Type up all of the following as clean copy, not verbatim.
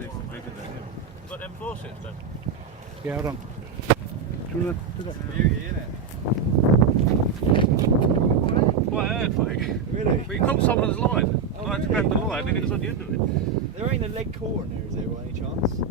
even bigger than him. Got them faucets then? Yeah, hold on. Do you want to do that? Beauty, innit? Quite an earthquake. Really? But you caught someone's line. I had to grab the line and it was on the end of it. There ain't a leg caught in there, is there, by any chance? No.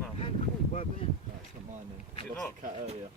No, it's not mine then. I Is it lost not? the cat earlier.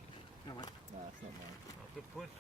No, mate. No, it's not mine. Oh, good point.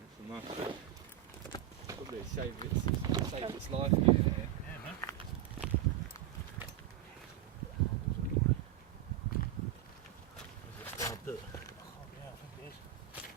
That's a nice fish. Probably saved its life getting it in. Yeah, man. Is it started to? Oh, yeah, I think it is.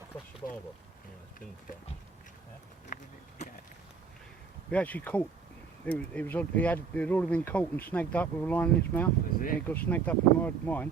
Across the barber. Yeah, it's been fun. We actually caught. It was it had already been caught and snagged up with a line in its mouth. And it got snagged up in mine.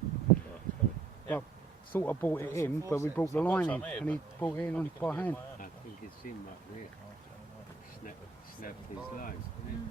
But thought I brought it in, but we brought the line in, and he brought it in on by hand. I think it's him right there. Snapped his line.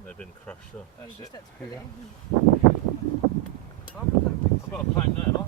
They've been crushed up. That's it. Yeah. I've got a claim there, no?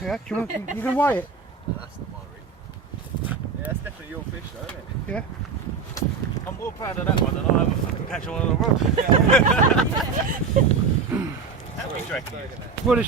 Yeah. Do you want? You can weigh it. No, that's not my rig. Yeah, that's definitely your fish though, isn't it? Yeah. I'm more proud of that one than I am if I can catch one on the road. How many do you reckon? Well, the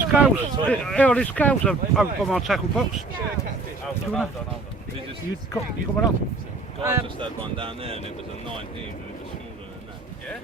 scales are on my tackle box. Hold on. You got one up. Guy just had one down there and it was a 19 and it was smaller than that. Yeah?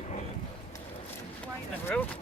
Never else.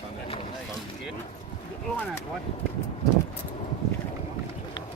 Found that on the phone. Line out, right?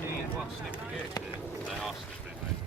You need one slip to get it. They asked us to, mate.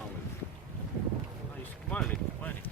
Oh, he's smiling, won't he?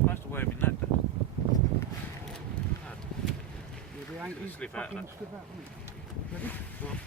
Supposed to wear him in that though. Yeah, the ankles Slip out of fucking that. slip out. Ready? Go on.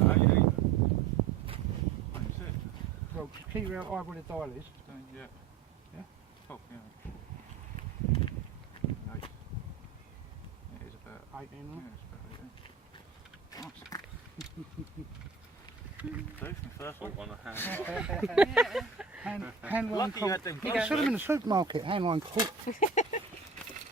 18. Well, just keep your eye where the dial is. Yeah. Yeah? Oh, yeah. Nice. It is about 18, Yeah, right? it's about 18. Nice. First one on a hand. Hand line Lucky you caught. had them You can sell them in the supermarket, hand line caught. That's See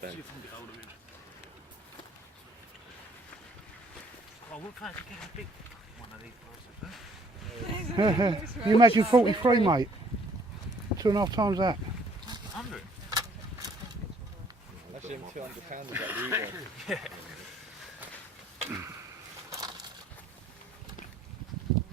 Ben. if I can get hold of him. Oh, we'll try to get a big one of these guys, huh? You imagine 43, mate. 2.5 times that. 100. That's them 200 pounds that you want.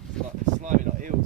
It's like slimy like eels.